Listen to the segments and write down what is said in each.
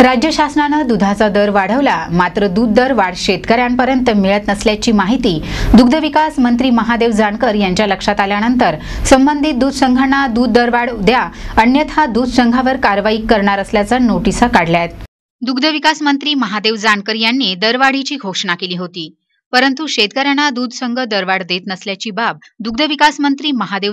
राज्य शासनाने दुधाचा दर वाढवला, मात्र दूध दर वाढ शेतकऱ्यांपर्यंत मिळत नसल्याची माहिती दुग्ध विकास मंत्री महादेव जानकर यांच्या लक्षात आल्यानंतर संबंधित दूध संघांना दूध दरवाढ द्या, अन्यथा दूध संघावर कारवाई करणार असल्याच्या नोटिसा काढल्या आहेत। दुग्ध विकास मंत्री महादेव जानकर यांनी दरवाढीची घोषणा केली होती, परंतु शेतकऱ्यांना दूध संघ दरवाढ देत नसल्याची बाब दुग्ध विकास मंत्री महादेव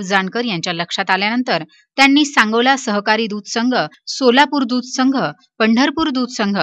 जानकर यांच्या लक्षात आल्यानंतर त्यांनी सांगोला सहकारी दूध संघ, सोलापूर दूध संघ, पंढरपूर दूध संघ,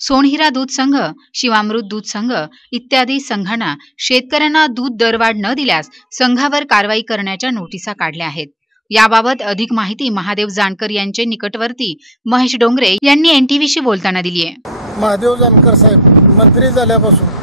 सोनहिरा दूध संघ, शिवामृत दूध संघ इत्यादी संघांना शेतकऱ्यांना दूध दरवाढ न दिल्यास संघावर कारवाई करण्याच्या नोटिसा काढल्या आहेत। याबाबत अधिक माहिती महादेव जानकर यांचे निकटवर्ती महेश डोंगरे यांनी एनटीव्हीशी बोलताना दिली आहे। महादेव जानकर साहेब मंत्री झाल्यापासून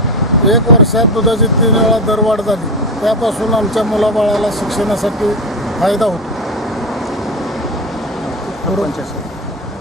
1 वर्षात दुधाची 3 वेळा दरवाढ झाली, त्यापासून आमच्या मुलाबाळाला शिक्षणासाठी फायदा होतो।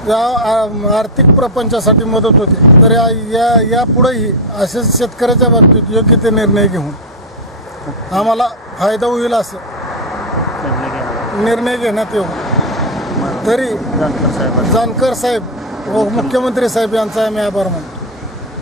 या आर्थिक प्रपंचासाठी मदत होते। तर यापुढेही असेच शेतकऱ्याच्या बाबतीत योग्य ते निर्णय घेऊन आम्हाला फायदा होईल असं निर्णय घेण्यात येऊ। तरी जानकर साहेब व मुख्यमंत्री साहेब यांचा आम्ही आभार मानतो।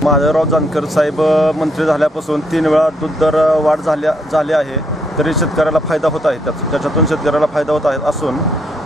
महादेवराव जानकर साहेब मंत्री झाल्यापासून 3 वेळा दूध दर वाढ झाली आहे, तरी शेतकऱ्याला फायदा होत आहे। त्याच्यातून शेतकऱ्याला फायदा होत आहे असून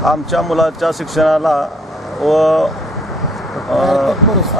आमच्या मुलाच्या शिक्षणाला व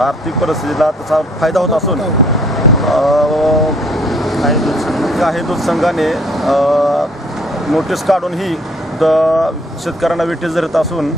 आर्थिक परिस्थितीला त्याचा फायदा होत असून काही दूध संघाने नोटीस काढून ही शेतकऱ्यांना वेठीस धरत असून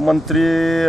मंत्री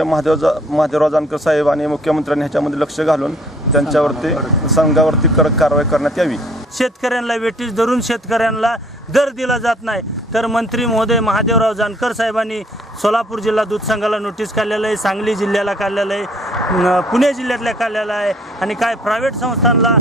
महादेवराव जानकर साहेब आणि मुख्यमंत्र्यांनी ह्याच्यामध्ये लक्ष घालून त्यांच्यावरती संघावरती कडक कारवाई करण्यात यावी। शेतकऱ्यांना वेठीस धरून शेतकऱ्यांना दर दिला जात नाही, तर मंत्री महोदय महादेवराव जानकर साहेबांनी सोलापूर जिल्हा दूध संघाला नोटीस काढलेलं आहे, सांगली जिल्ह्याला काढलेलं आहे, पुणे जिल्ह्यातल्या काढलेलं आहे आणि काय प्रायव्हेट संस्थांना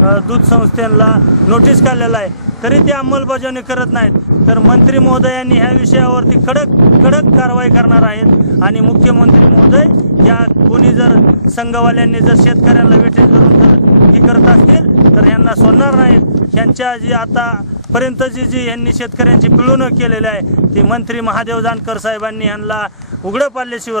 दूध संस्थांना नोटीस काढलेलं आहे, तरी ते अंमलबजावणी करत नाहीत। तर मंत्री महोदयांनी ह्या विषयावरती कडक कारवाई करणार आहेत आणि मुख्यमंत्री महोदय या कोणी जर संघवाल्यांनी जर शेतकऱ्यांना वेठीस धरून जर हे करत असतील तर यांना सोडणार नाहीत। ह्यांच्या जी आतापर्यंतची जी यांनी शेतकऱ्यांची पिळवणूक केलेली आहे ती मंत्री महादेव जानकर साहेबांनी यांना उघडं पाडल्याशिवाय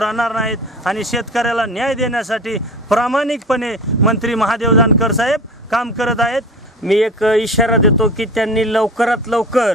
राहणार नाहीत आणि शेतकऱ्याला न्याय देण्यासाठी प्रामाणिकपणे मंत्री महादेव जानकर साहेब काम करत आहेत। मी एक इशारा देतो की त्यांनी लवकरात लवकर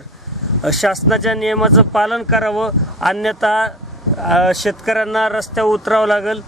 शासनाच्या नियमाचं पालन करावं, अन्यथा शेतकऱ्यांना रस्त्यावर उतरावं लागेल।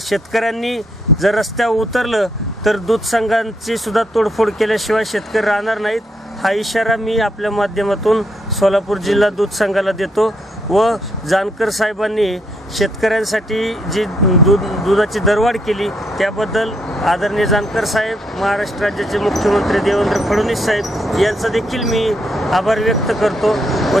शेतकऱ्यांनी जर रस्त्यावर उतरलं तर दूध संघांची सुद्धा तोडफोड केल्याशिवाय शेतकरी राहणार नाहीत। हा इशारा मी आपल्या माध्यमातून सोलापूर जिल्हा दूध संघाला देतो व जानकर साहेबांनी शेतकऱ्यांसाठी जी दुधाची दरवाढ केली त्याबद्दल आदरणीय जानकर साहेब, महाराष्ट्र राज्याचे मुख्यमंत्री देवेंद्र फडणवीस साहेब यांचा देखील मी आभार व्यक्त करतो व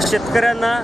शेतकऱ्यांना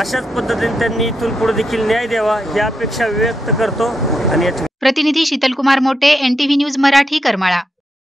अशाच पद्धतीने त्यांनी इथून पुढे देखील न्याय द्यावा ही अपेक्षा व्यक्त करतो। आणि प्रतिनिधी शीतल कुमार मोटे, एनटीव्ही न्यूज मराठी, करमाळा।